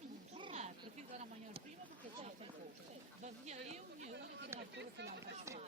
Perché era mangiare prima perché c'è il costo. Va via io ogni ora che fa quello che l'altra sera.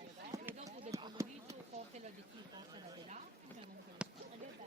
E dopo del pomeriggio portala di chi, portala di là, come non te le scuole. È vero.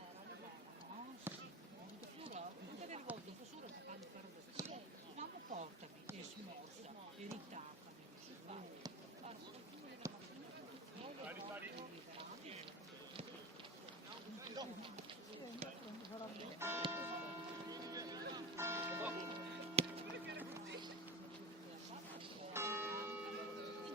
Ah sì, ho avuto flora, tutte le volte che sono capace di fare vestire, mamma portami, e smorza, e ritappa, mi dice, guarda, tu me le da mattina, io le porto liberamente.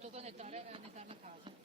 Tocca nettare la casa.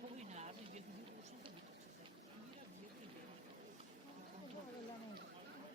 Poi in armi, via di tutto, sempre di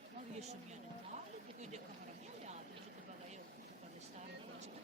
non riesco a entrare, e quindi a camera mia le altre, se paga io per restare con la scuola.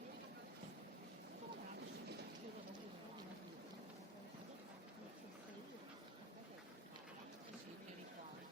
Sì, che ritare.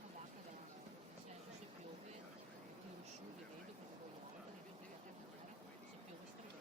Ma va, nel senso se piove, tiro su, le vedo come voglio andare, io devo andare, se piove stretto.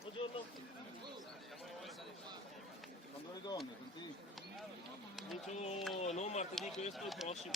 Buongiorno. Quando le donne, senti? Comincio non martedì questo, il prossimo.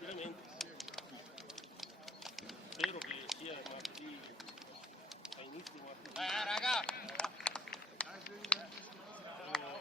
Veramente. Spero che sia martedì, a inizio martedì. Raga!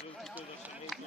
Io tutto il versamento.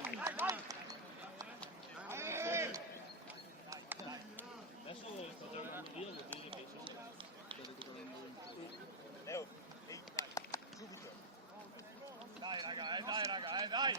Adesso sto già andando via, vuol dire che sono... Leo, ehi, subito! Dai raga, dai!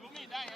Lumi, dai,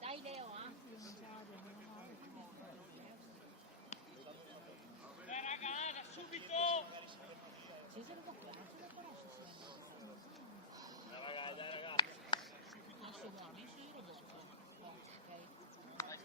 Dai Leo, raga, subito! Cesare da qua, non conosce se Dai raga! assolutamente, sì, io lo so. Ok.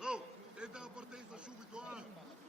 Oh, entra la partenza subito,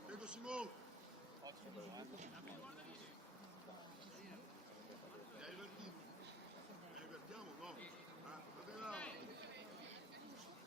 vedo Simone. Avvertiamo, no?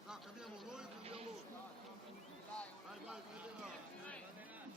No, cambiamo noi, cambiamo loro. Vai, Federa.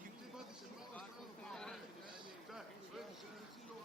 Tutti infatti sembrava strano, però vedi, se vicino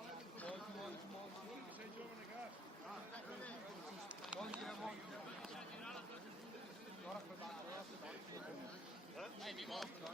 sei giovane,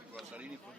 Guardarini qua.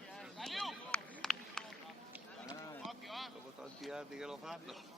Dopo tanti anni che lo fanno.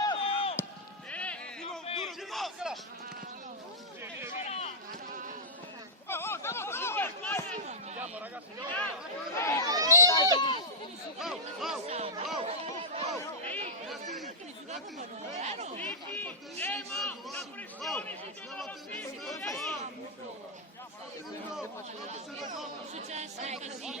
Successo è così.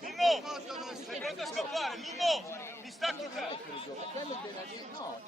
Mimmo, sei pronto a scappare? Mimmo, mi stacchi te. Mimmo,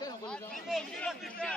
tirati te.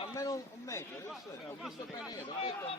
Almeno un metro, adesso ho visto che nero, ho detto un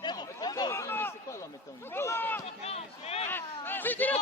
no, perché qua lo mettiamo in Sì, tiro!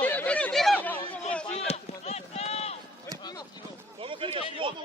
Uomo che c'è, uomo!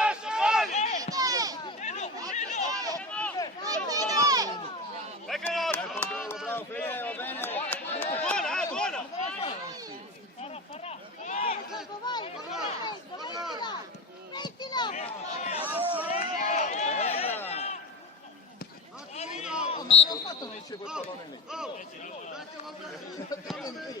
Quel pallone lì.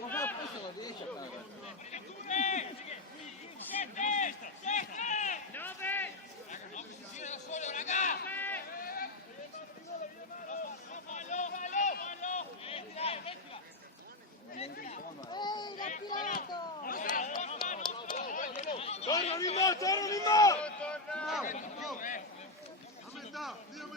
Ma fa questo non riesce a fare.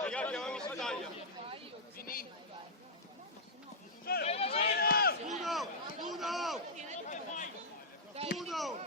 Ragazzi, avevamo Sadaglia. Uno!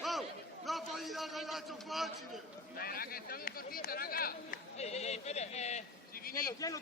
Oh, non fagli dare il lancio facile! Raga, stiamo in partita, raga! Fede,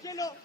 Tienilo!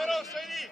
però sei lì!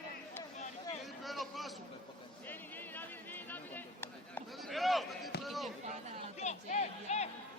Però passo!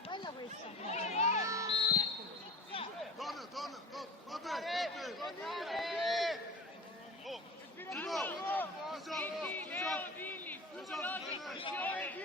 Bella questa. Torna!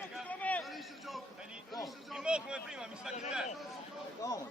Finisce il gioco. Mimo come prima, mi sta di te. Non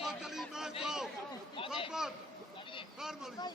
fatta lì in mezzo. Non fatta. Fermali. No,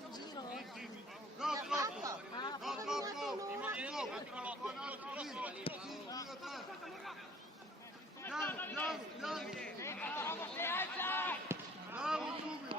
troppo. No, troppo. No. Lì da te. Piano. Bravo, subito.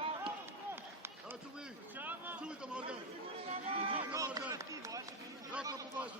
Subito, Morgan. No, troppo basso.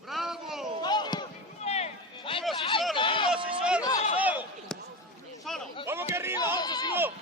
Bravo! Solo! Uomo che arriva, Occhio, Simo!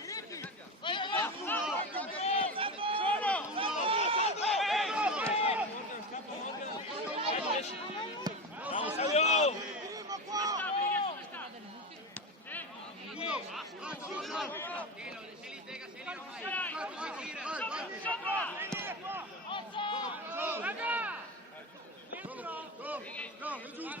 No, è giusto!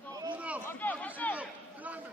Uno! Grande!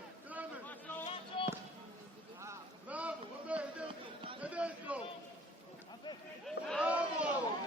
Bravo, va bene, è dentro! Bravo!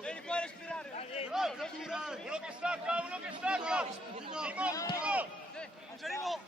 Vieni qua a respirare! Uno che stacca! Non ci arrivo!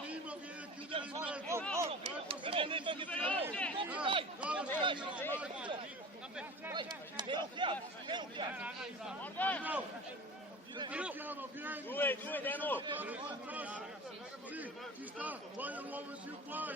Mimo viene a chiudere in Due, Demo! Sì, ci sta, voglio un uomo in più qua.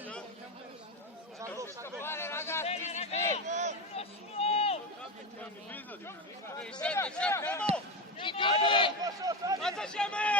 Alzaci a me!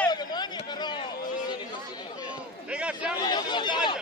Siamo in battaglia!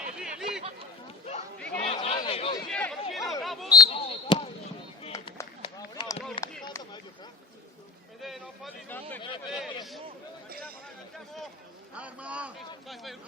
Arma!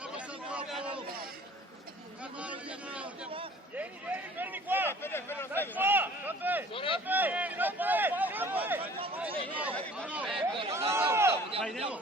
Avanza troppo! Arma la linea! Vieni qua! Stai qua! Vai, Demo!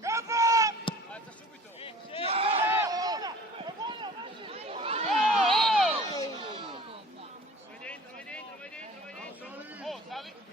Gabba! Alza subito!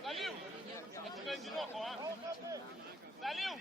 Saliu! Metti in gioco, Saliu!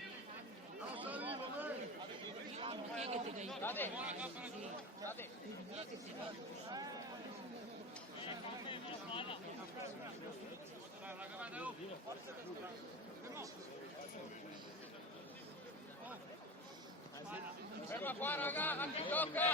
Ferma qua, raga, ti tocca!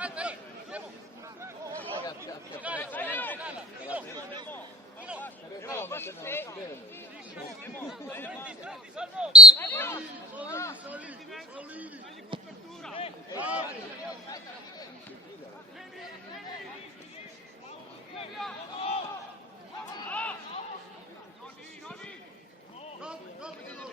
Alza!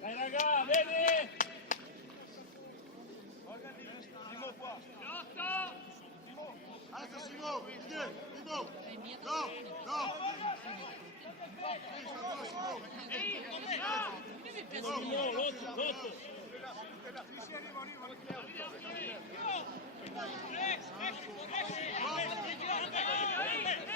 Dai raga, vedi! Simo qua! Alza Simo! Simo! No!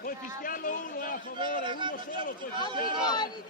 Puoi fischiarlo uno a favore, uno solo puoi fischiarlo.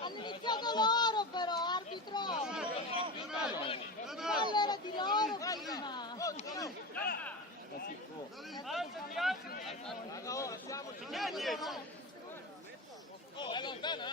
Hanno iniziato loro però, arbitro! Era di loro prima! Alzati! Oh, è lontana!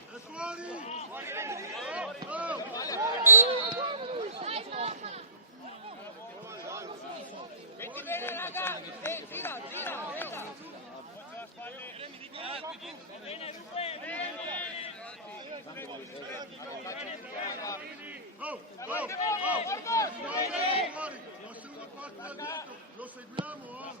Lo seguiamo,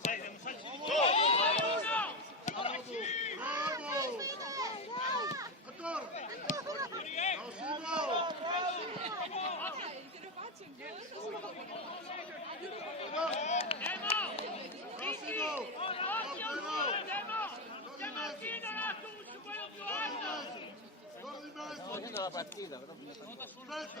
la partita, però aspetta,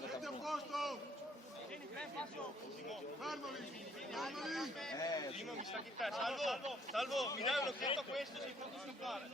metti a posto! Fermali! Dino mi sta chi te, Salvo, mi dai un occhietto a questo, si può fare.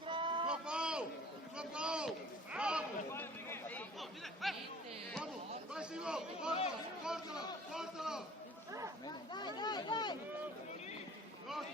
Bravo! Vamos! Vai Simo! Portala! Dai!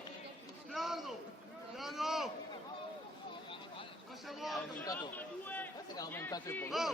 Piano! Guarda che ha aumentato il pollo.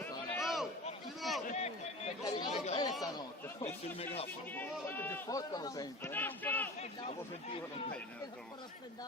Per caricare stanotte. Il megafono. Che forte lo sento. Dopo sentirlo non bene.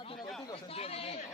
Così lo sentivo meno.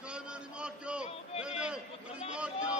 Calma, rimorchio! Vede! Rimorchio!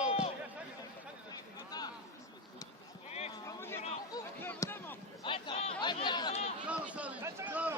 Ciao, Sali! Ciao!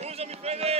Scusami Fede!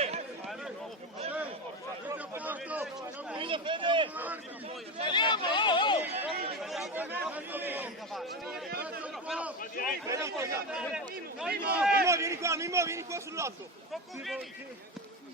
Metti a posto! Scusa Fede! Mimmo, vieni qua sull'otto!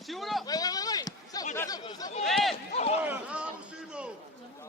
Sicuro? Vai! Bravo Simo!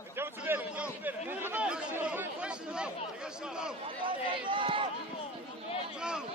Andiamoci bene! Ciao!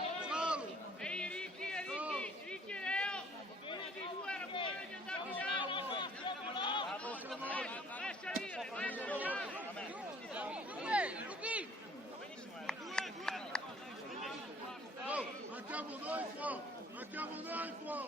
Ehi Ricky e Leo! Uno di due era buono di andarti da! Vai a salire! Marchiamo noi qua!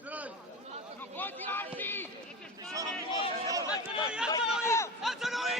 Dai! Non puoi tirarti! Alza noi!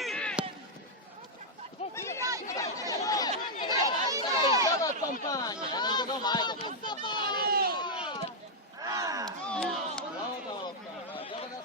Gioca al compagno, non gioco mai.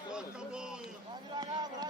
Porca boia!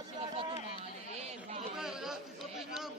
Ce l'ha fatto male, Vabbè ragazzi, continuiamo!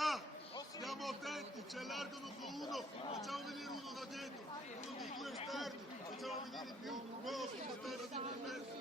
Raga, stiamo attenti, ci allargano con uno, facciamo venire uno da dietro, uno dei due esterni, facciamo venire più, no, sulla terra di nel mezzo.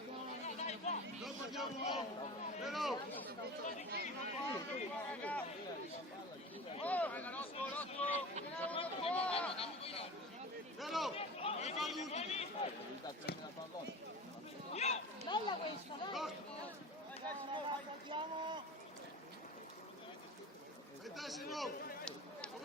Non facciamo l'uomo, però! Però, e fa l'ultimo! Bella questa, dai! E te Simo!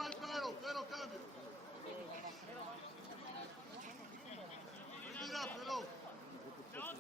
vai, Pero, cambio. Prendi là, Pero.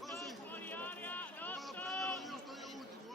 Così. Fuori area, Vado a prenderlo io, sto io ultimo,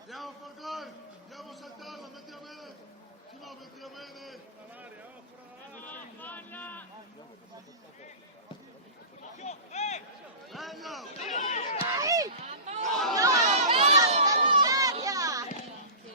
Andiamo a far gol, andiamo a saltarlo, metti a bene. Simo, metti a bene. palla. Bello!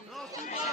No, Simo!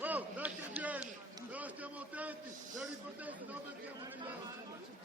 Oh, dai che viene! Però stiamo attenti! Devi potenti, non mettiamo negli altri!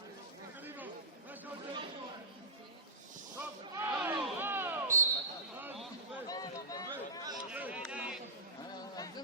Arriva! Lascia il tempo!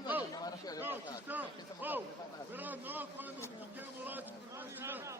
No, ci sta! Oh, però no, quando tocchiamo l'altro,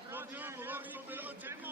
guardiamo, l'altro veloce più!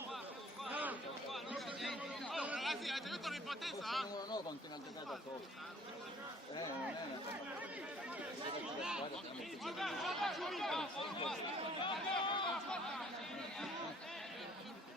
Ragazzi, avete visto l'impotenza? No, continua a giocare da solo.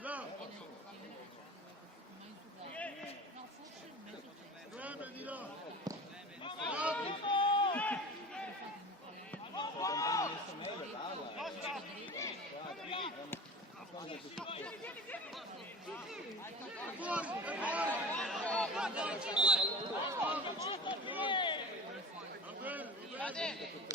Non Preme di là!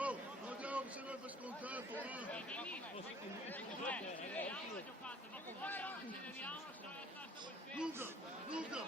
Oh, non diamo sempre per scontato, Luca!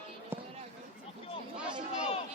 Massimo!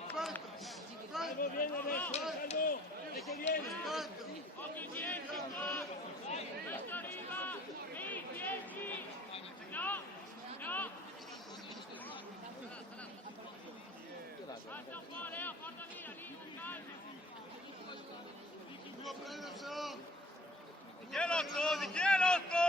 Aspetta! Vieni adesso, Salvo! Che vieni! Aspetta! Occhi dietro, qua. Questo arriva. Lì, piedi. No. Passa un po', Leo, porta via, lì, con calma. Devo prenderselo! Di chi è l'otto?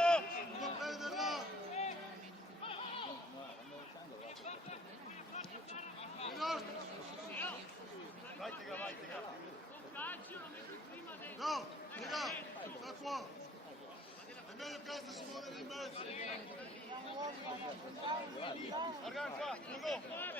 Devo prenderla! Il nostro! Vai, Tega. Con calcio lo metto prima del... No! Raga! Sta qua! È meglio che questa si muove in mezzo! Guarda qua, Ugo!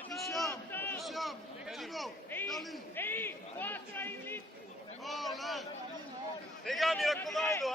Ci siamo! Simo! Da lì! Ehi, 4 ai lì. Oh, lei! Tega, mi raccomando,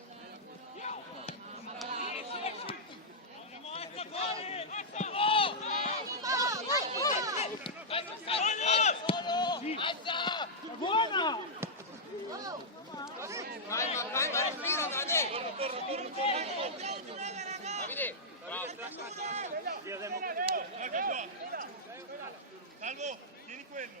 Salvo, tieni quello.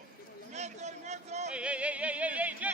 Ehi, 10.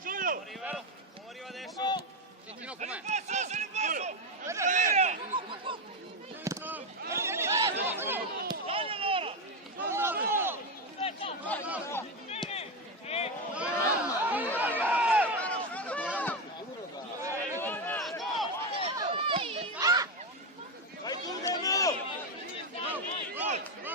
Solo. Come arriva adesso? Sentino com'è? Se ne passo!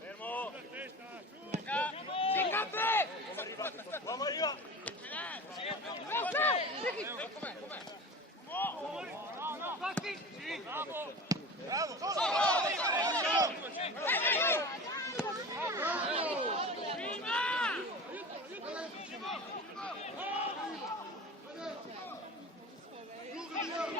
Fermo! Uomo arriva!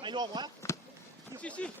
Hai l'uomo, eh? Sì, sì!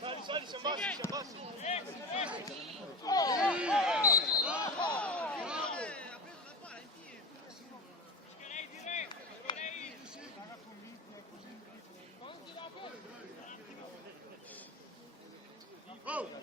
Sali, si abbassi. Oh,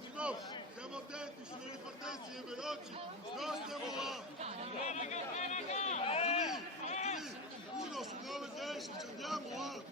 Simo, stiamo attenti sulle ripartenze e veloci, no stiamo là. Uno su 9, 10, ci andiamo,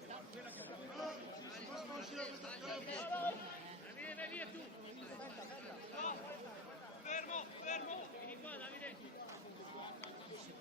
Basta uscire a metà campo. Davide, via tu! Fermo! Vieni qua, Davide!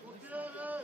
Portiere!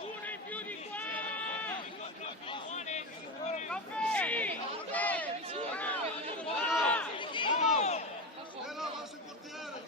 Uno in più di qua! No, verso il portiere!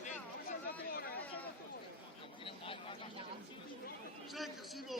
Secca, Simo!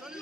Salì,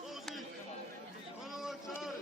così! Vanno a avanzare!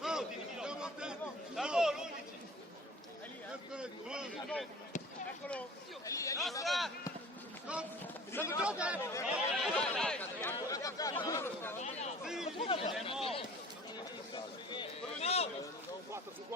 Oh, stiamo attenti! Salvo, l'11! Perfetto, Eccolo! Nostra!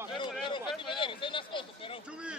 Fermo, sei nascosto però! Giubi!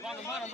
Siamo in Mano!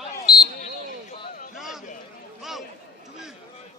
Oh, Giubi!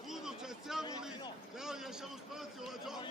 Uno, cioè siamo lì! Noi lasciamo spazio a gioco!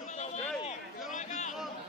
Siamo più forti!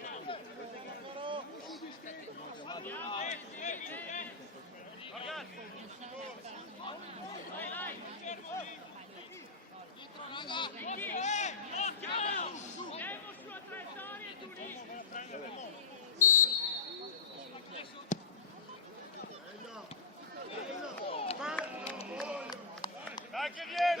Dai che viene!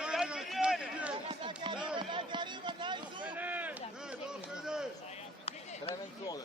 Prevenzione.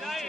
Dai,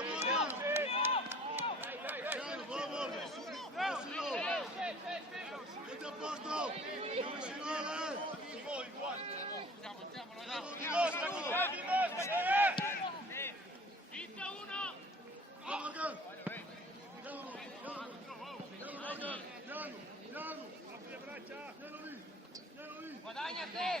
Guadagna te!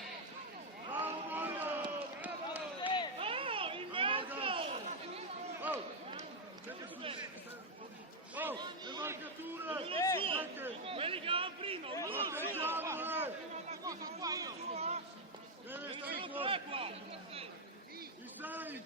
Bravo Mario! In mezzo! Oh, le marcature! Quelli che avevano prima, uno solo! Deve stare fuori! I sei!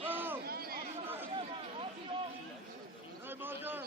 Oh! Morgan!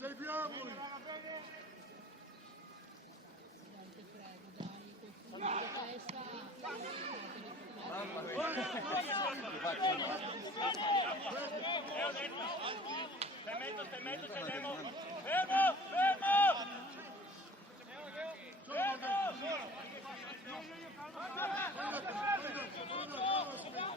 Seguiamoli!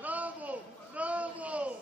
Bravo! Bravo!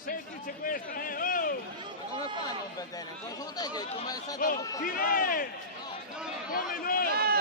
Semplice questa, oh! Come fa a non vedere? Secondo te che come è stata Oh, tire! Come no?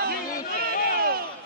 Tire, no!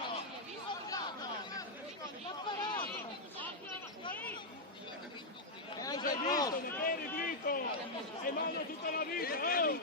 E anche il Grito, rosso. ne vedi grito! E mano tutta la vita, oh!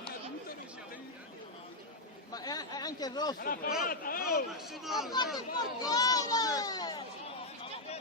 Ma è anche il rosso. La parata, oh!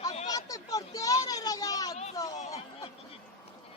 Ha fatto il portiere, ragazzo!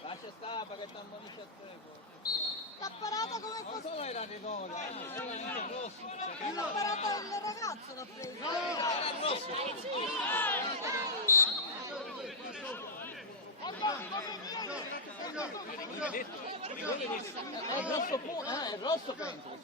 Lascia stare perché ti ammonisce a te. L'ha parata come Non fosse... solo era rigore, era anche il rosso. L'ha parata il ragazzo, l'ha preso. Era il rosso. È il rosso pure, è il rosso penso.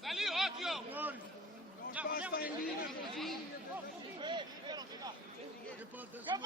Salì, occhio! Basta in linea così! Che parte Salì!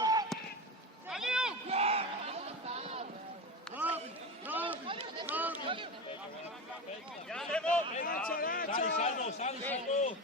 bravi, bravi, bravi! Sali, Salvo, sali, Salvo!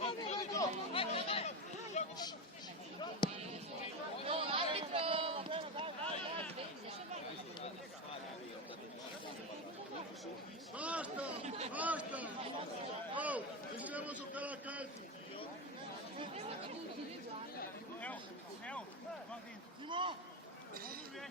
Basta, basta! Oh, stiamo a giocare a calcio! Timo!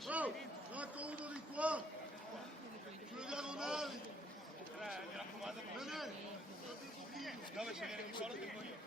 Oh, manca uno di qua! Sulle diagonali! Bene! Dove si viene di solo tengo io.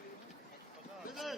Bene!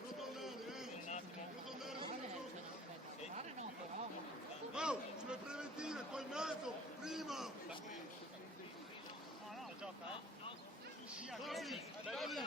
Non tornare, Non tornare sul gioco! Oh, sulle preventive, poi in mezzo, prima! Dai, dai!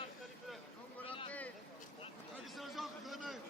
Anche se la gioca, Clemente!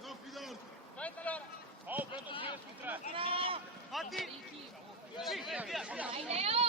Non fidarti! Oh, pronto, sì, su 3. Matti! Sì, via, via! Dai Leo!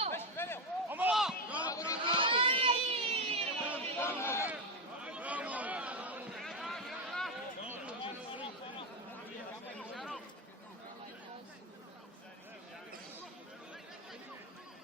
Vamos! Bravo, bravo!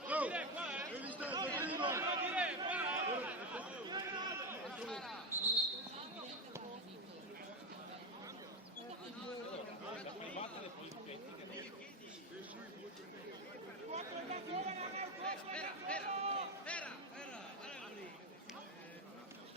Oh, Eliseo, prima!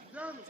Piano!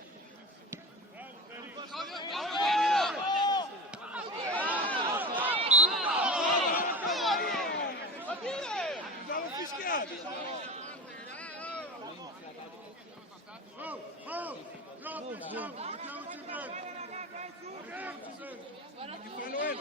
Oh, oh! Troppo, mettiamoci bene! Mettiamoci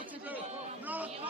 bene! No, troppo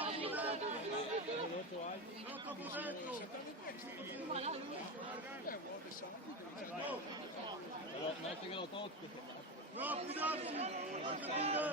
dentro! No, troppo dentro! No, fidarsi! Marcature!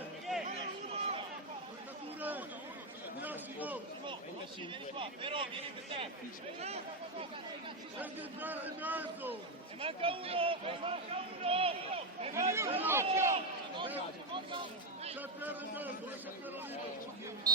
Marcature! Mirasimo! Però, vieni per te. Senti il ferro in mezzo! Ne manca uno! C'è il ferro in mezzo, c'è il ferro libero!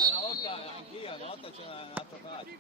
Una volta anch'io, una volta c'era un'altra parte.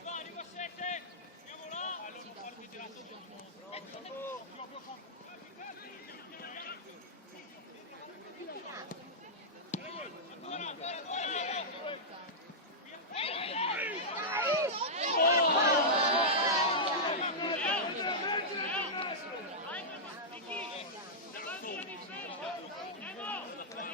Arriva 7, andiamo là.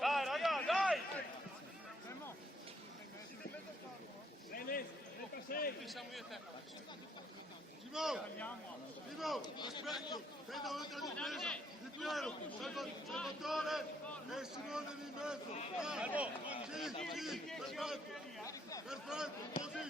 Dai, raga, dai! Timo, aspetta, sei davanti alla difesa, Di Piero, Salvatore e Simone lì in mezzo. Sì, perfetto, così.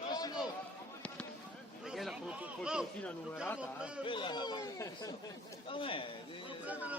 Massimo. Perché la poltrona numerata? A me,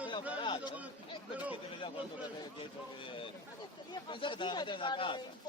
la parata. E quello che te ne dà quando vai dietro che... Pensate te la vedere da casa.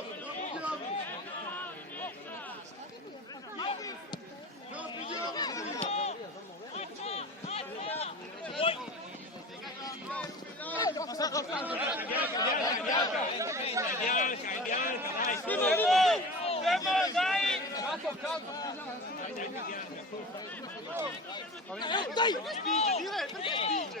Dai, spinge, direi, perché spinge?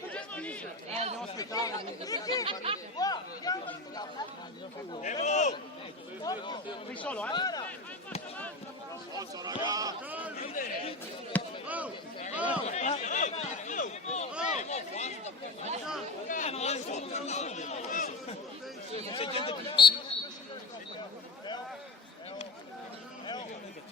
Perché spinge? Andiamo a aspettare. Qui solo, Forza ragazzi!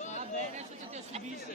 Va bene, adesso ti subisci.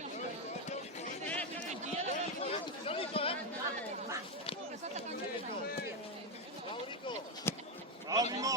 Bravo Mimmo!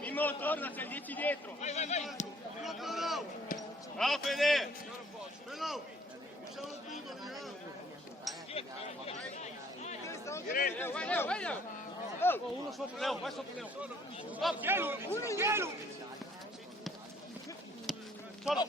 Mimmo, torna, sei 10 dietro. Bravo! Bravo Fede. Però! Usciamo il primo, Uno sopra Leo, vai sopra Leo. Oh, chi è lui? Chi è lui? Solo.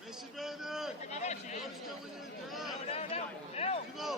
Messi bene! Non rischiamo niente, Simo!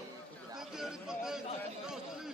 Attenti alla ripartenza! No, sta lì!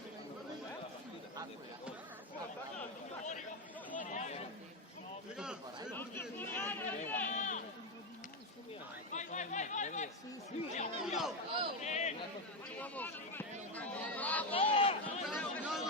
Raga, sempre dietro!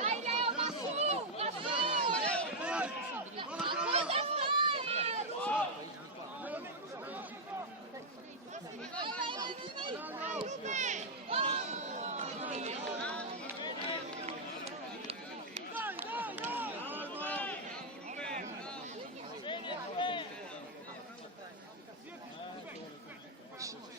Dai Leo, va su! Va su!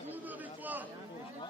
Chiudo di qua!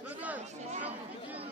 Bene, siamo un pochino!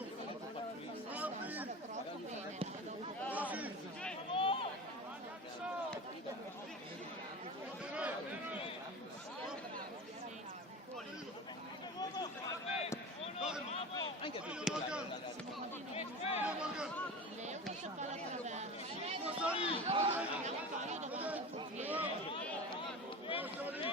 Anche tu.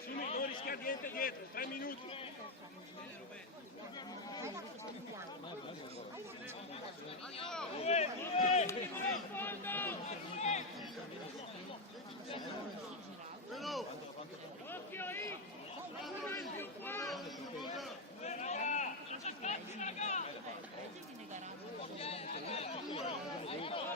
Sumi, non rischiare niente dietro, 3 minuti.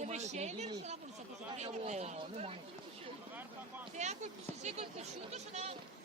Deve scegliere, se no non so cosa fare. Se sei col prosciutto, se no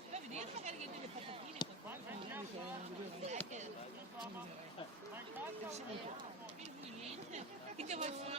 vai a vedere magari che delle patatine qualcosa. Niente. Che ti vuoi fare?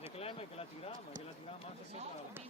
Reclama che la tirava anche sempre.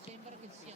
Sembra che sia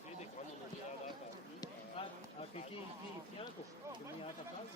Anche chi in fianco, che mi ha attaccato,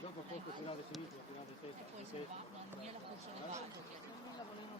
dopo poco tirava a sinistra, tirava a destra. poi se va, non è la corsa del bacio che non la volevano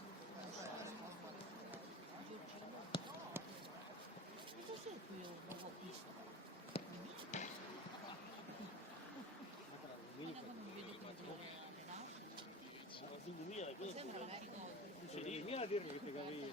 cosa sei qui un nuovo pista? Non mi vede come sembra vecchio. Vieni a dirmi che ti cavi.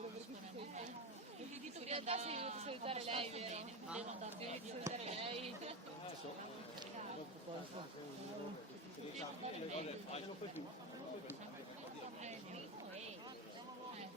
In realtà sei venuto a salutare lei, vero? devo andare bene. Salutare lei.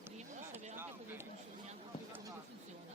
Prima non sapeva anche come funziona,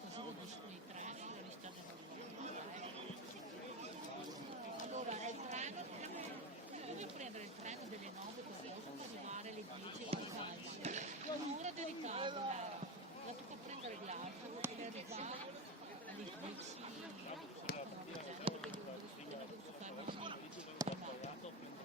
così lo dicono i treni, le riscaldano allora il treno, devi prendere il treno delle 9 per arrivare alle 10 e 15. Un'ora dedicata, la tocca prendere l'auto e arrivare alle 10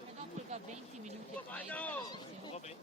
e dopo da 20 minuti e poi Vabbè,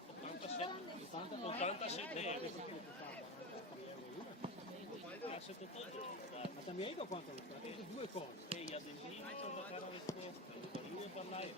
87 euro. A 78 Ma ti hai quanto? Due cose. e io ad esempio sono fare questo, io parlare.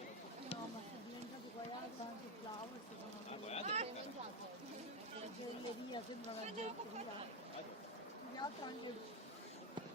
No, ma se è diventato guaiato anche Flowers, secondo me. La gioielleria sembra una gioielleria. Gli altri anche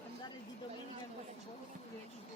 andare di domenica in questi posti tipo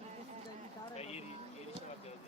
posti da aiutare. Ieri sono a 13.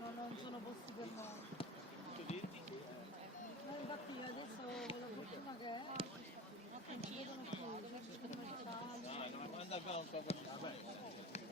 No, non sono posti per noi. No, infatti adesso con la fortuna che è, non ci vedono più, certi commerciali, Quando abbiamo un po'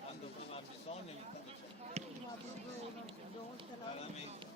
quando prima bisogno, ma proprio due volte la veramente.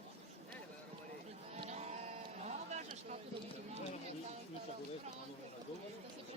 no, verso scatto da 20 minuti.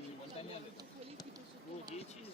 50 anni alle 10.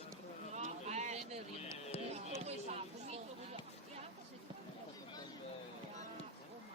Prende il ritmo. Poi sa,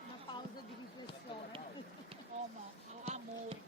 una pausa di riflessione. oh ma amore.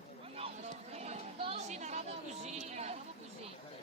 Sì, una roba così,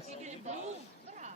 E che blu.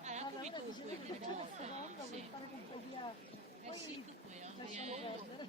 Anche Allora tu, dice che c'è la seconda, vuoi fare compagnia, sì, poi tu lasciamo perdere.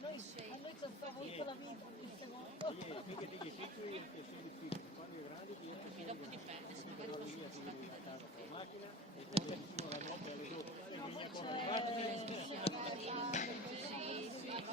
A noi ci sta molto la vita, il secondo. Finché degli piccoli e sono difficili, quando è grandi Mi dopo dipende, se magari possono stare la macchina e poi fino alla notte alle 12. No, poi c'è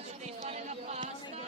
se devi fare la pasta, la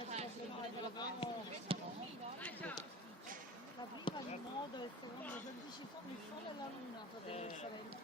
prima di modo e il secondo, se dici sono il sole e la luna, potrebbe essere il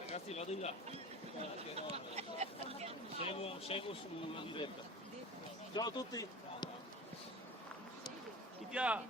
Ragazzi, vado in là. Seguo sulla diretta. Ciao a tutti. Chi ti ha?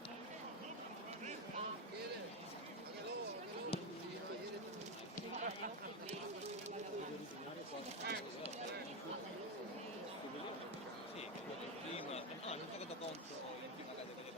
prima, no, non giocato contro in prima categoria.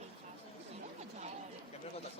Che abbiamo giocato a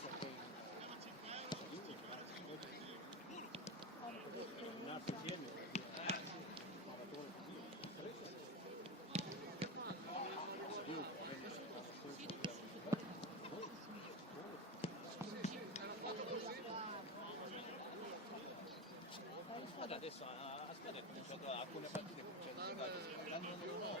adesso a squadra è cominciato alcune partite cominciano a giocare l'anno numero 9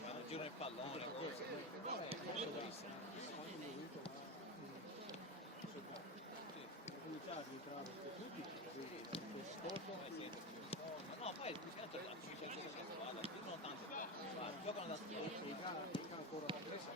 ma girano il pallone no poi più che altro girano tanto giocano da ancora da presa.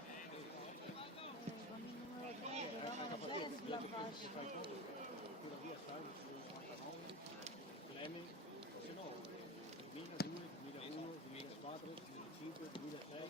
con il numero 3 però non c'è sulla fascia. Tira via Salvi sul 99, Fleming, se no 2002, 2001, 2004, 2005, 2006,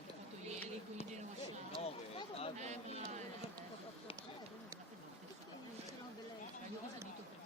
fatto ieri, quindi non so. 9 Cosa ha detto per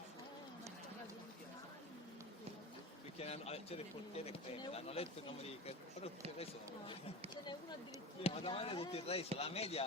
perché c'è del portiere che hanno letto i numeri che però tutto il resto non Ce n'è uno addirittura. ma davanti tutto il resto la media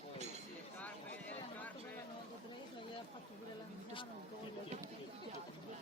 poi Gli ha fatto pure l'anziano il gol.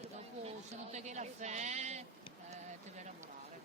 dopo se non te che la fe te vai a lavorare.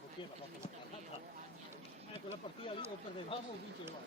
quella partita lì o perdevamo o vincevamo,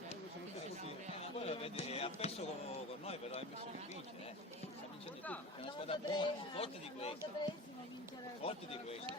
poi vedi ha perso con noi però ha messo di vincere sta vincendo tutto è una squadra buona forte di questo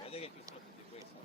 vedi che è più forte di questo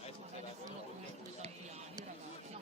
Adesso ma c'era nessuno conosce tanti anni, ragazzi,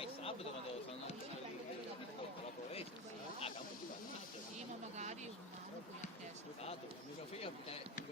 il sabato quando sono andato con la Provezia, a campo di Battaglia. sì, ma magari un anno puoi anche essere. Esatto,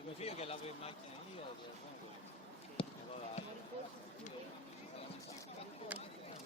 mio figlio che lavora in macchina io,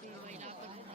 Sì, vai là per una ha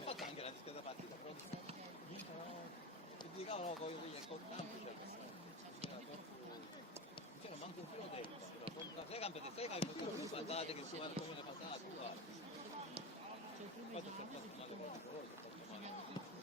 fatto anche la discreta partita, però ti dico no, poi col campo, cioè, non c'era manco un filo dentro, sai campo, sai che passate che si guarda come le passate, guarda. Poi ti sei fatto male con la cosa, ti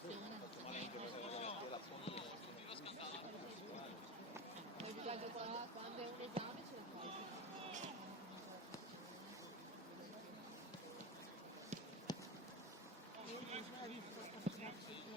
sei fatto male anche perché la fonte. Poi bisogna quando è un esame ce lo fai.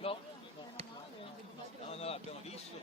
No, No, no, l'abbiamo visto,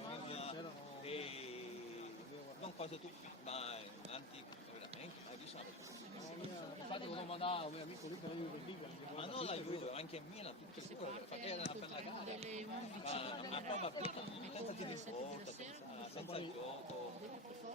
non quasi tutti, ma antico, veramente, hai visto? infatti volevo mandare un mio amico lì per il Liga. Ma non la Juve, anche in Milan, tutti sicuro, perché era una bella gara. delle 11 Ma proprio senza tiri in porta, senza gioco,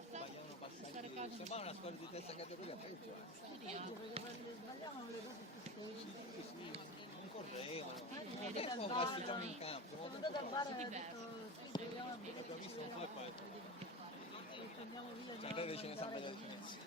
sbagliavano passaggi, sembrava una squadra di terza categoria, peggio. Sbagliavano le cose più semplici. Non correvano, Sono adesso questi gioco in campo, Sono andata al bar e ho detto, sì, proviamo a vedere. abbiamo visto un po' e poi, Andiamo via, cioè credo ce ne siamo vedere all'inizio.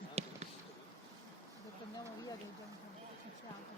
andiamo via che già iniziato.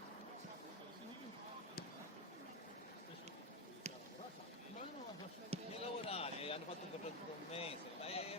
Di lavorare, hanno fatto un contratto per un mese,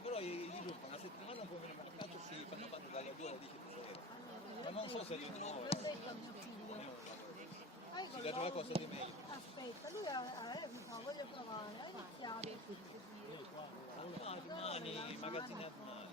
però gli dico, una settimana poi venire a calcio si fanno parte dalle 2 alle 10 di sera. Ma non so se di nuovo. L'ho detto a mio figlio. Si deve trovare qualcosa di meglio. Aspetta, lui mi fa, voglio provare, ha iniziato. Rimani, magazzini a mano.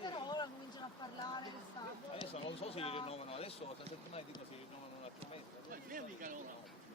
Però ora cominciano a parlare d'estate. Adesso non so se gli rinnovano, adesso questa settimana dico si rinnovano un altro mese.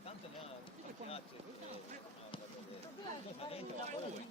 Tanto ne ha tanti altri.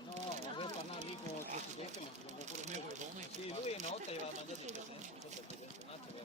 No, vorrei parlare lì con il presidente, ma bisogna pure me con i Sì, lui una volta gli aveva mandato il presidente, non so se il presidente un attimo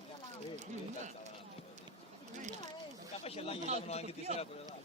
capace là gli davano anche di sera pure là.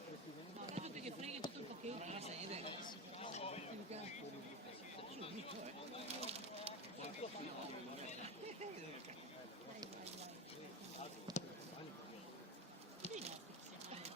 tutti che freghi tutto il pacchetto, ma sei ragazzi.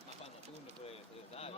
Ma fanno turno per dare.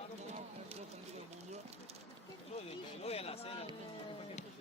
Lui è la sera.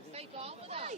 Stai comoda?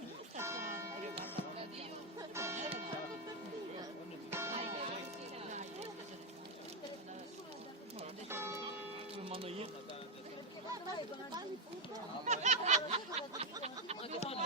Come mando io? Ma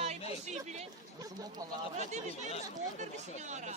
è impossibile? Ma devi rispondere, signora.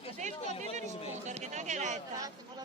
Deve rispondere, che da che retta. No,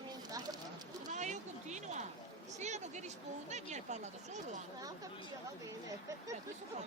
io continua. Sia che risponda e mi parla da solo. No, capito, va bene. Questo fa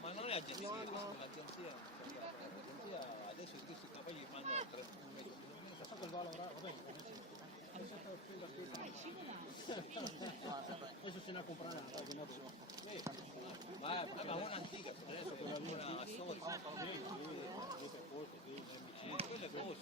Ma non è agenzia, l'agenzia adesso questi capelli gli fanno 3 mesi. Adesso se ne a comprare Ma una antica, adesso una assolta. Quelle cose.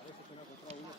adesso se ne a comprare una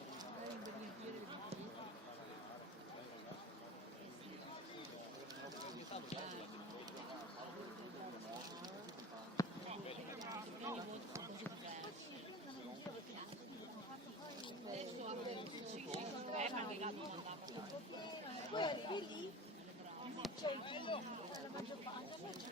Poi arrivi lì, c'è la maggior parte, farci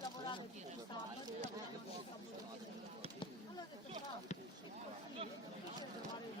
lavorare tutto il sabato, allora ho detto bravo, trovare il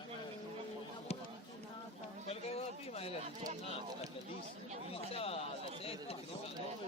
lavoro di giornata. Perché la prima era di giornata, era bellissima. Iniziava alle 7, finiva alle 9.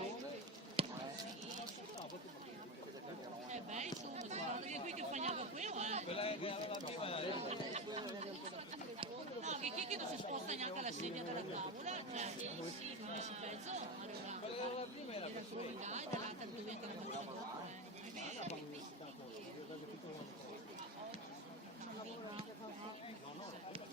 beh, insomma, secondo me qui che fagnava quello, Quella che aveva prima era. No, che non si sposta neanche la sedia dalla tavola, cioè, come si pezzo, allora, Quella che aveva prima era era fuori là e dall'altra dove anche la borsa dopo,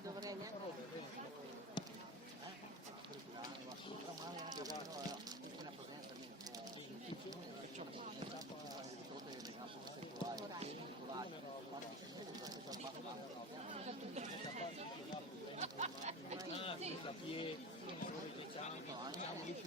Dovrei neanche.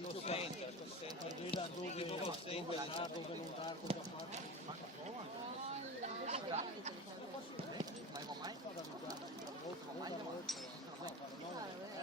Veda dove dove non dare cosa fare.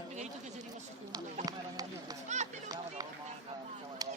Mi hai detto che si arriva secondo.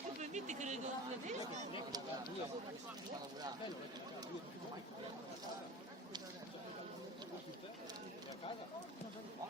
Probabilmente credo di vedere.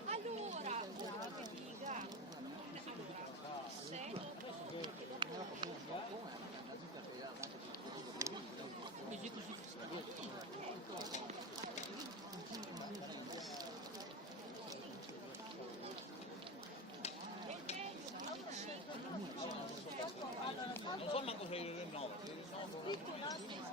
Allora, che figa. Invece così non so manco se io rinnovo,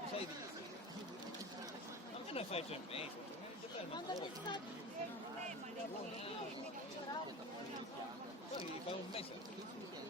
sai di anche noi fai 3 mesi, poi fai un mese,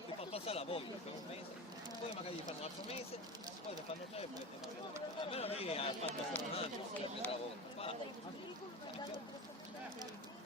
ti fa passare la voglia, fai un mese, poi magari gli fanno un altro mese, poi ne fanno 3 e poi ne fanno. Almeno lì ha fatto solo un anno, sarebbe la volta.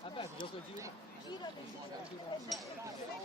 Vabbè, gioco il giro.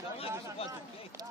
Ormai che si fa il giochetto.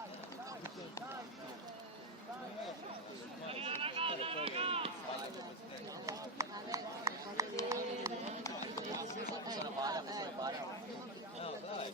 No, dai,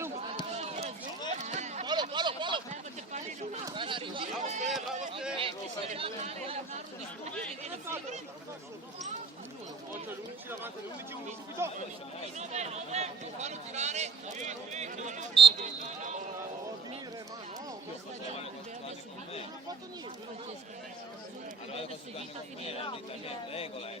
regola è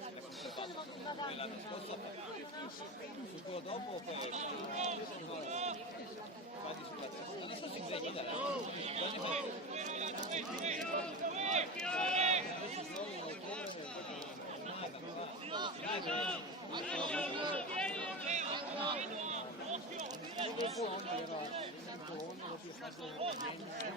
l'anno scorso subito dopo poi quasi sulla testa adesso si sveglia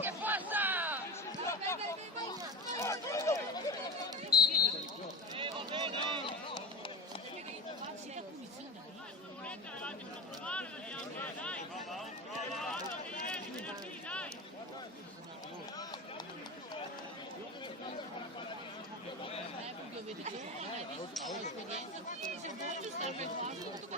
Che forza!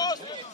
Scendi,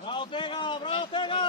Bravo Tega, bravo Tega!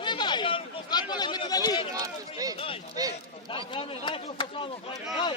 Dove vai? Scappale, mettila lì! Dai, dai, che lo facciamo! Dai!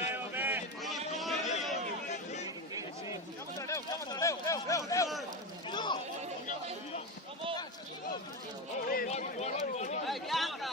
Dai, Bianca!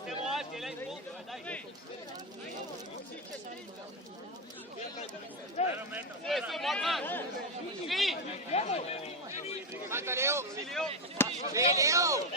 Stiamo alti, lei dai! Sì! Aspetta Leo! Sì Leo! Sì Leo!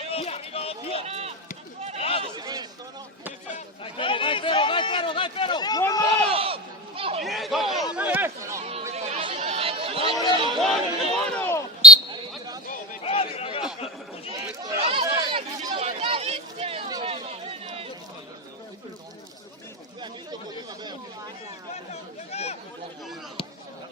Vai Piero!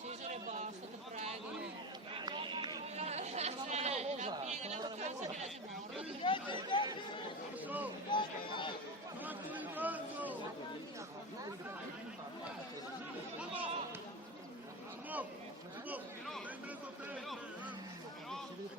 Cesare, basta, ti prego. La piega la vacanza me la si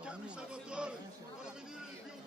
Chiami Salvatore, falla venire di più.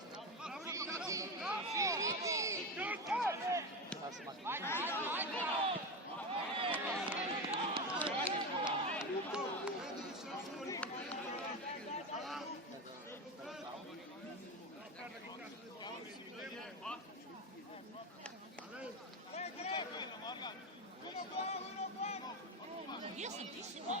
Io sentissimo.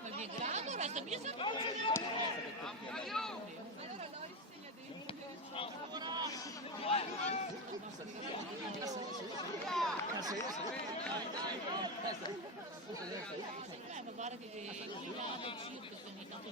Ma il grado resta mia sempre. Ma guarda che il grado circo che ogni tanto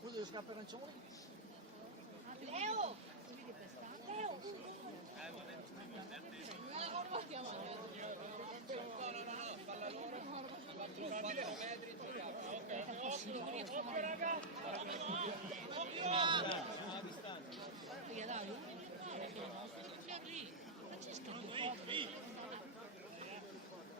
Quello delle scarpe arancioni? Leo! Leo!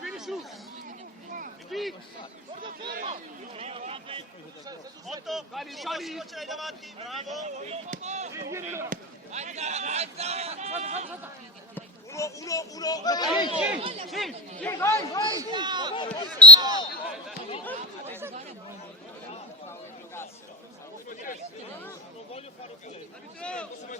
Vieni su! Otto, Massimo ce l'hai davanti, bravo! Vieni allora! Uno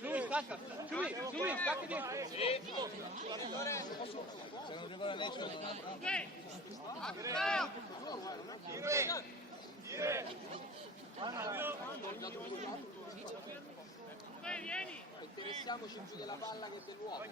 Lui, stacca! Lui, stacca dietro! Se non arriva lei Vieni! Interessiamoci più della palla che dell'uomo.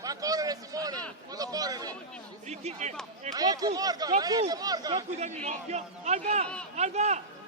Va a correre Simone, quando correre? Ricky, Goku, dammi un occhio. Alba!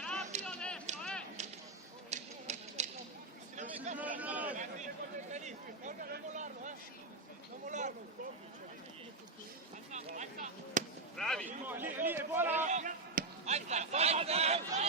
Rapido adesso, Bravi! Lì, e buona!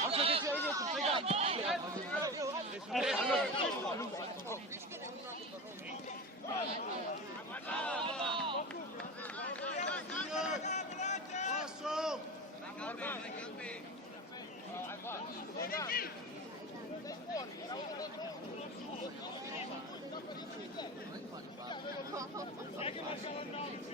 Forza che sei dietro, Passo!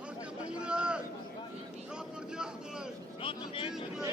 Anche pure! Non perdiamole! 5!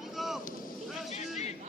Uno! Esci!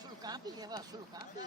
Sul campi che va sul campi.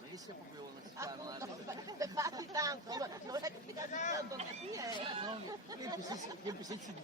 Non si proprio non si fa male. Batti tanto, non è che tanto qui è... Che sensi di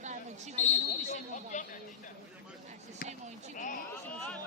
Dai, ma in 5 minuti siamo se siamo in 5 minuti siamo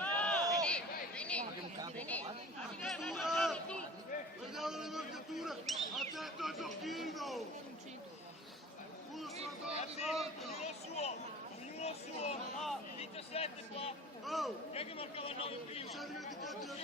Vediamo le marcature! Attento al giochino! Uno sulla sorta! Ognuno suo, il 17 qua. Oh! Chi è che marcava il 9 prima? Si è dimenticato di fare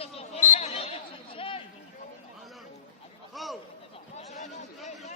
Oh! Si è dimenticato di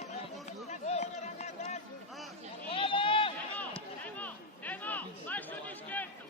Demo, vai sul dischetto!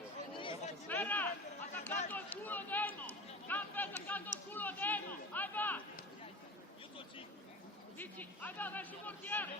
Terra, attaccato al culo Demo! Campo attaccato al culo Demo! Alba! Vicky, Alba, vai sul portiere!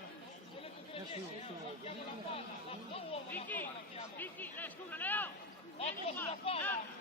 Vicky, scusa, Leo! Vieni qua!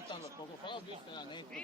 lottano poco fa, ho visto la netto.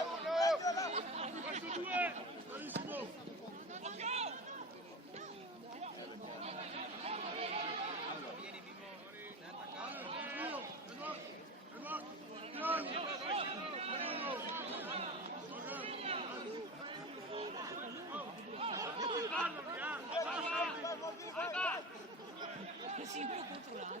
Sì, uno contro l'altro.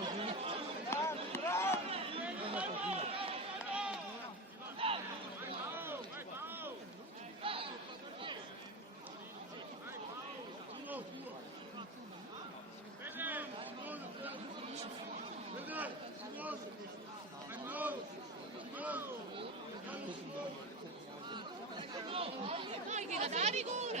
Poi che la dà rigore.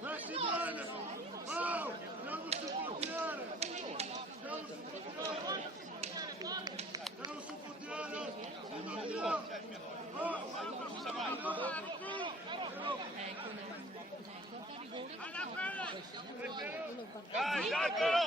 Messi bene! Oh! Andiamo sul portiere! Andiamo sul portiere! Andiamo via! Oh! Dai, dai, però!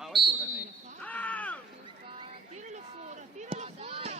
Ah, vuoi tu René? Tiralo fuori, tiralo fuori.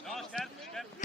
No, scherzo, scherzo.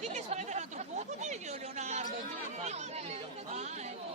Sì che sono entrato poco di io Leonardo. Ah, ecco.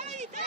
Dai,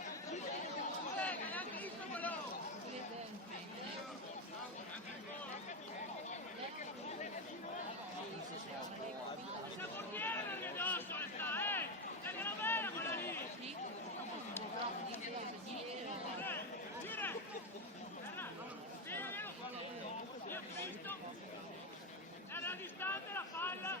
Era distante la palla.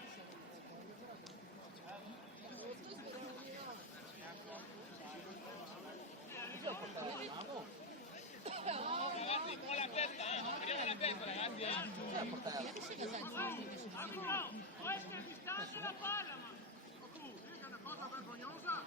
Questa è distante la palla, ma È una cosa vergognosa!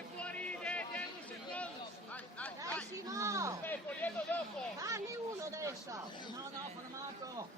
Lascia fuori Demo un secondo. Dai Simo! Dietro dopo. Fanne uno adesso! No, fermato!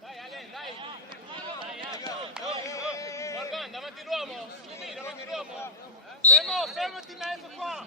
Dai Ale, dai. Morgan, davanti l'uomo. Sumi, davanti l'uomo. Demo, fermati in mezzo qua.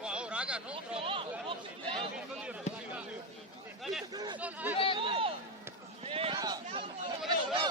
Oh raga, non troppo.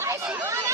Dai Simone!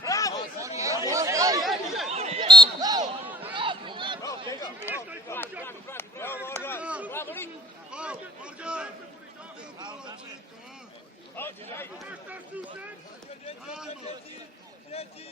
Bravo!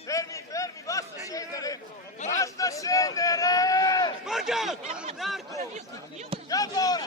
Fermi, basta scendere! Basta scendere! Morgan! Gabor!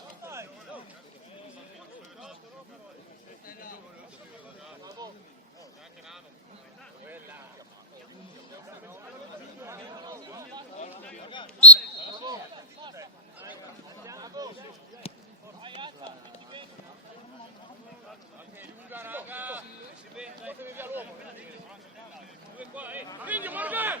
Quindi Morgan!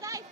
Dai!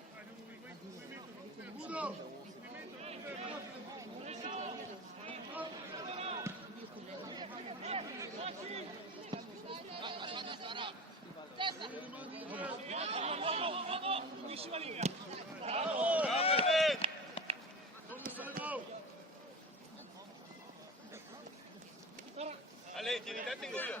Ale, tieni te, tengo io.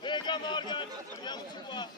Lega Morgan! Andiamoci qua!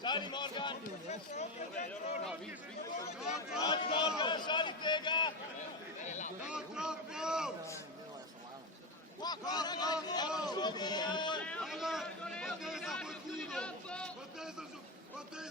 Sali Morgan! Sali Tega!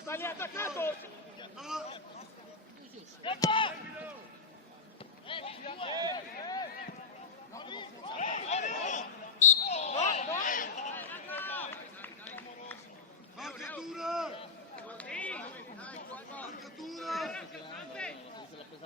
Sali attaccato!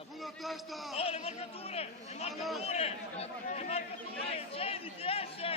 Una testa! Le marcature! Scegli, chi esce!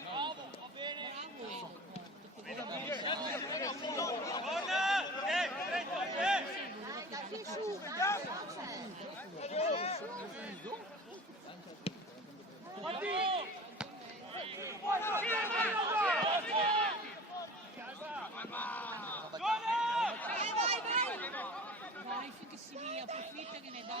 Vai finché si approfitta che ne dai.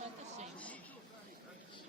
Salta sempre.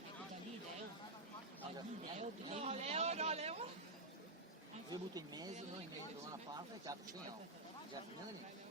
Ecco, da lì Leo. Io butto in mezzo, noi in mezzo da una parte e capo fino. Già finito niente.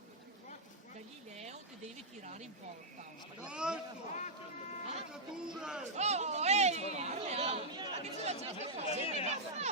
Da lì Leo ti devi tirare in porta. Oh, ehi! Ma che ce la c'è? Sì,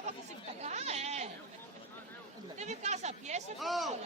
ma che si fa? Devi casa a piedi e là.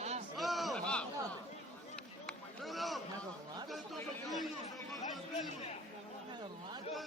Attento Sofino, sta facendo prima!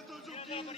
sto giochino!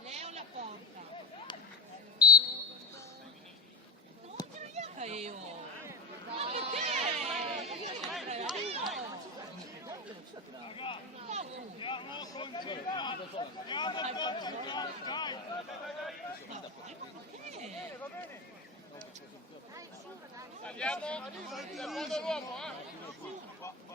Leo la porta. Io. Ma perché? Andiamo, secondo l'uomo,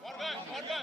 guarda, guarda.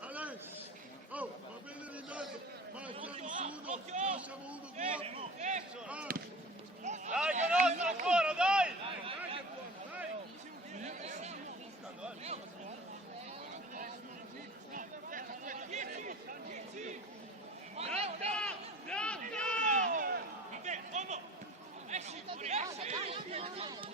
Alex, oh, va bene di mezzo, ma stiamo su uno, lasciamo uno buono. Dai, che nostra ancora, dai!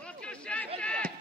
Occhio, scende!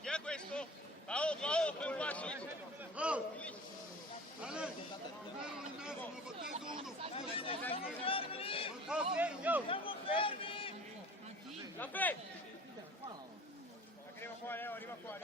Chi è questo? Paolo, fai un passo. Oh! Alex, vero in mezzo, ma battendo uno. Arriva qua, Leo, arriva qua.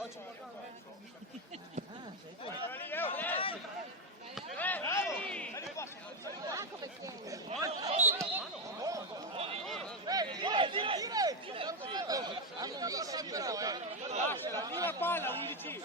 La palla, 11.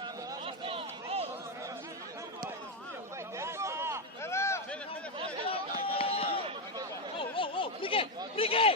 Righe!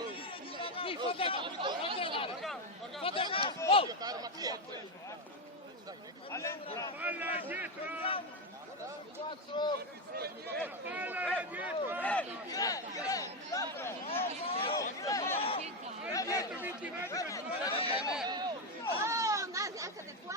Sì, fate oh! Palla è dietro! Palla è dietro! È dietro, 20 metri! Oh, andate di qua!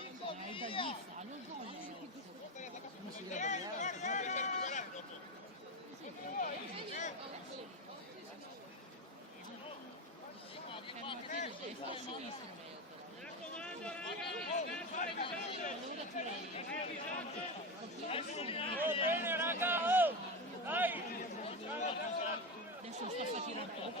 Adesso sta a tirare troppo.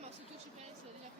Ma se tu ci pensi, lì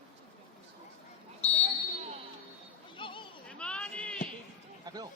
Le mani! Bravo!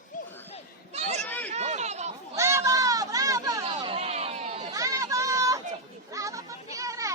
Bravo portiere!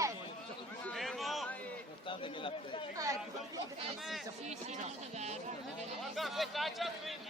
L'importante è che la Sì, sì, no, è vero. Guarda, aspetta, c'è il 20.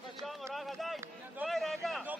Facciamo raga, dai, dai raga.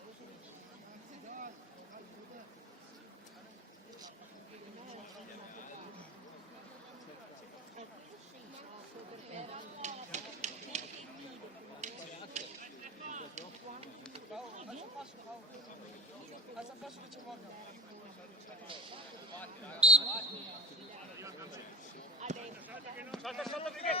Salta, salta, Brighetto.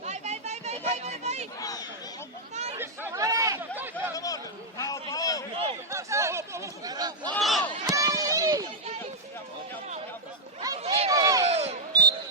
Vai, vai, vai, vai, vai, vai, vai!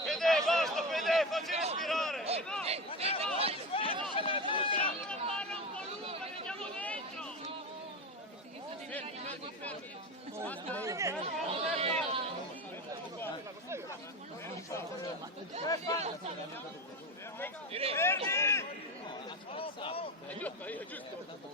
Fede, basta, Fede, facci respirare. Abbiamo una palla un po' lunga, vediamo dentro.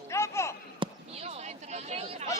Campo! Io sto entrando.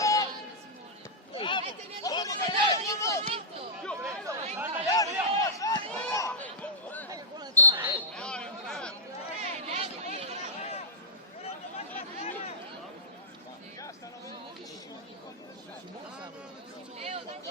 Leo, dai un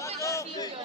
figlio!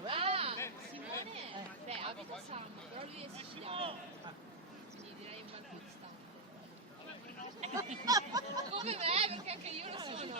Ah, Simone, beh, abita a Sam, però lui è siciliano. Quindi direi un bel pista. Come me, perché anche io lo sono. Sì.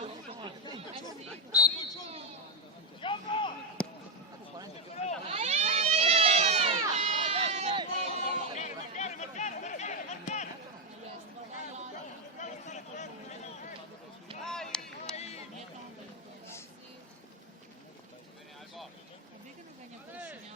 Vabbè che non viene a pressionare.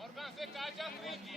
Orban, se calcia, quindi.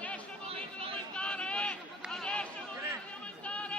Adesso è il momento di aumentare! Adesso è il momento di aumentare!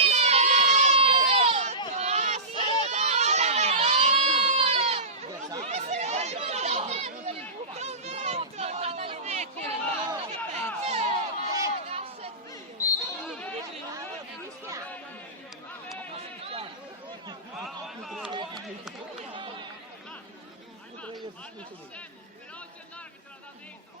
Veloce andare che te la dà dentro.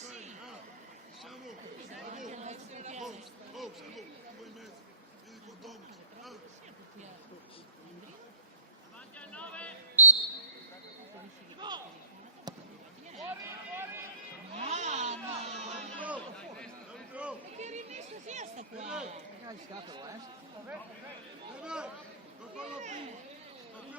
sì. Siamo, siamo 2 e mezzo, vieni con Thomas. Avanti al 9. Che rimessa sia sta qua? Hai scatola, La palla prima,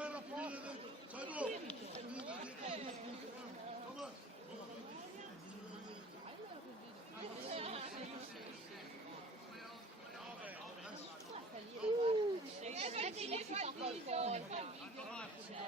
la terra finire dentro. Salvo, Thomas.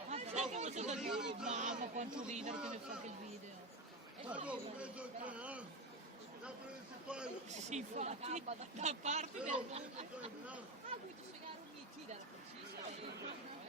Ma sai che ho fatto il video? Mamma quanto ridere che mi fa quel video. Salvo, mezzo al 3, la principale. Sì, infatti, da parte del...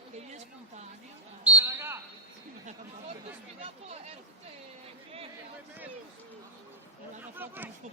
Che viene spontaneo. Non l'hanno fatto un po'.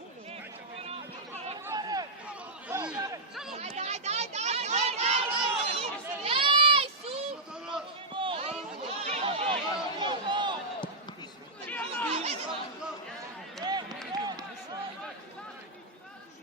Dai, su!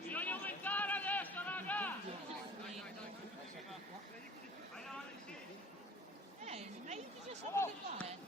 Bisogna aumentare adesso, raga! Ma io ti so sempre che qua,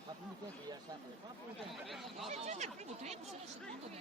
Ma prima tempo ieri sempre. Ma prima tempo. Se c'è il primo tempo, se no secondo me.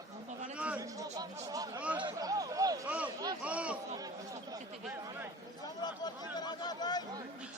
Non va vale più 11, perché te vedi.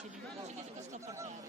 11 che sto portando.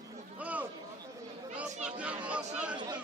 Partiamo la sesta.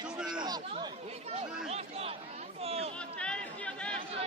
Giubile. Attenti adesso,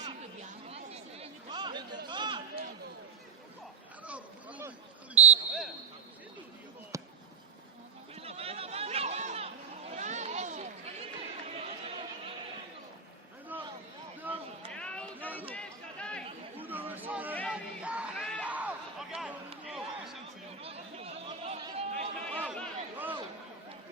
Ci vediamo.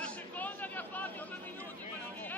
la seconda che ha fatto 2 minuti, quello lì,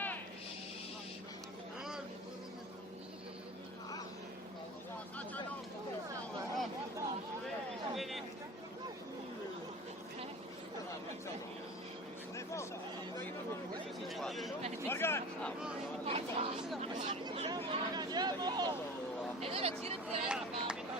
E allora girati dall'altra parte.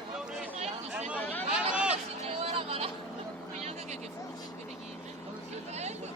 Signora, ma la... Guardate che funziona, non vede niente. Che bello!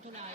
brontolare.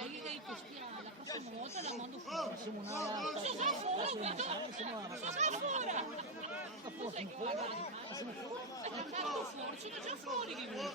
E gli hai detto, stia, la prossima volta la mando fuori. Siamo una realtà. Siamo fuori, sono già fuori di lui.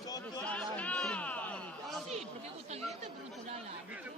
Sì, perché con talento brontolare l'arbitro.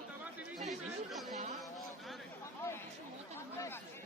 Sei venuto qua?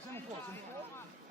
Siamo fuori.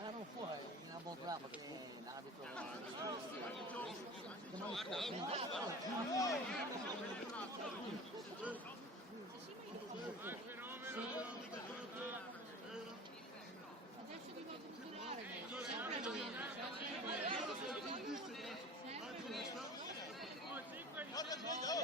Eravamo fuori, una buona brava che l'arbitro Adesso devo controllare, sempre lui.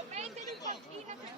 Mettili in panchina per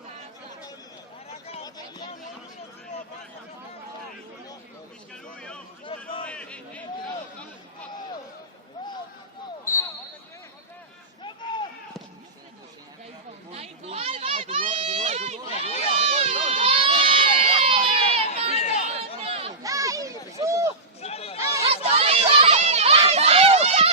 Dai,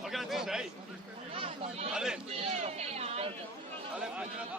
Ragazzi, sei? Ale, prendi la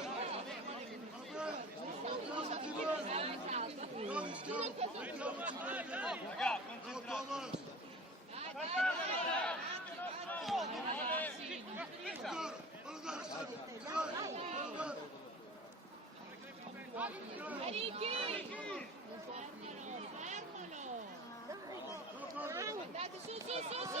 Andate su, su, su, su!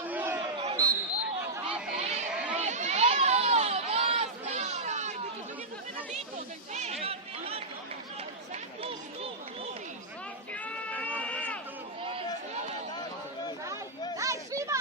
Dai, Simo!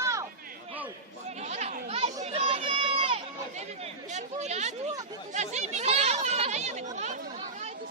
Vai, Simone!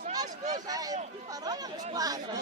La scusa, di parola mi squadra.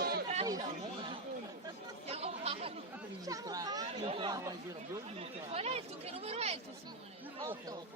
Qual è il tuo, che numero è il tuo, Simone? 8.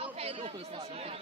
Ok, non ho visto sera.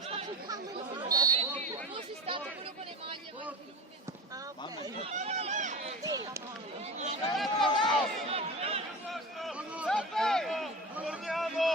Sto cercando di fare. Fossi stato quello con le maglie più lunghe, no. Ah, ok. Torniamo!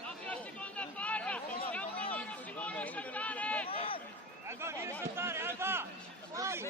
La seconda barra! Stiamo provando Simone a saltare! Alba, vieni a saltare, Alba! Sì,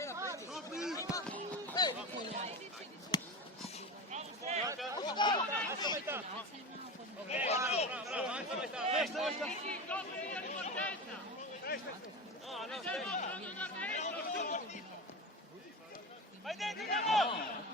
copri di ripartenza! No, stai mostrando da dentro! Vai dentro, andiamo!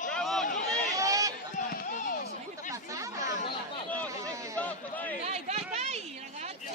Bravo, Dai, dai, dai, ragazzi!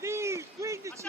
Lì, 15!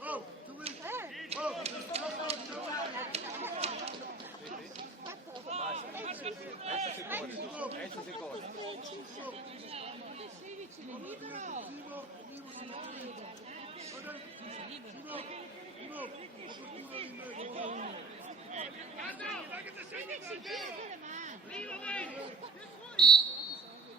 Oh, tu vedi? Oh, Adesso si corre. 16 libero.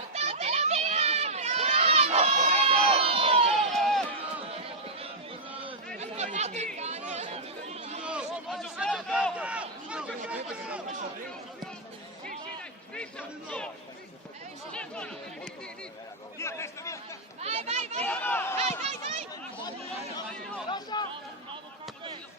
Buttatela Vai, vai, vai! Dai, dai, dai!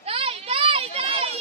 Dai, dai, dai!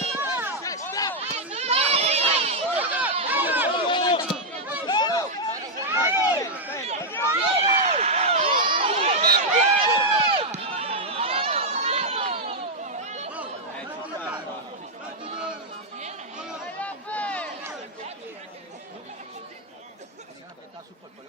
Sul colpo,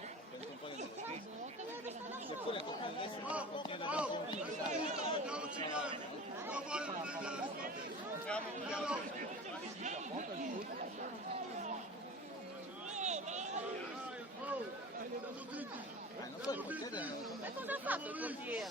non so il portiere. Ma cosa ha fatto il portiere?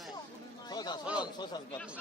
Sosa ha sbattuto.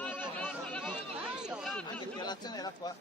Anche che l'azione era qua.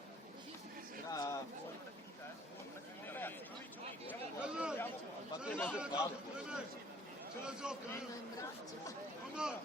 Era... Battuto sul palo. Ce la gioca, Mamma,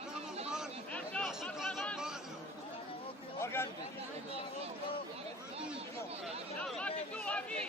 bravo Marco, la seconda palla. Morgan. Vai tu, Ami!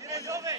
Dire dove?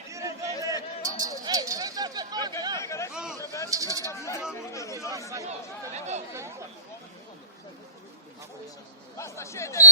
Basta scendere!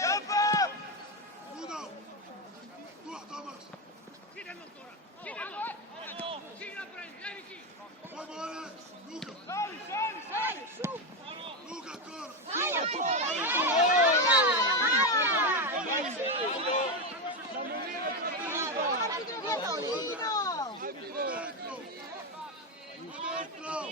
Campa! Uno, due, Thomas. Chiedelo ancora! Chi la prendi? Vieni chi! Bravo Ale, Luca. Sali! Luca ancora.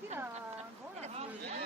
Tira ancora.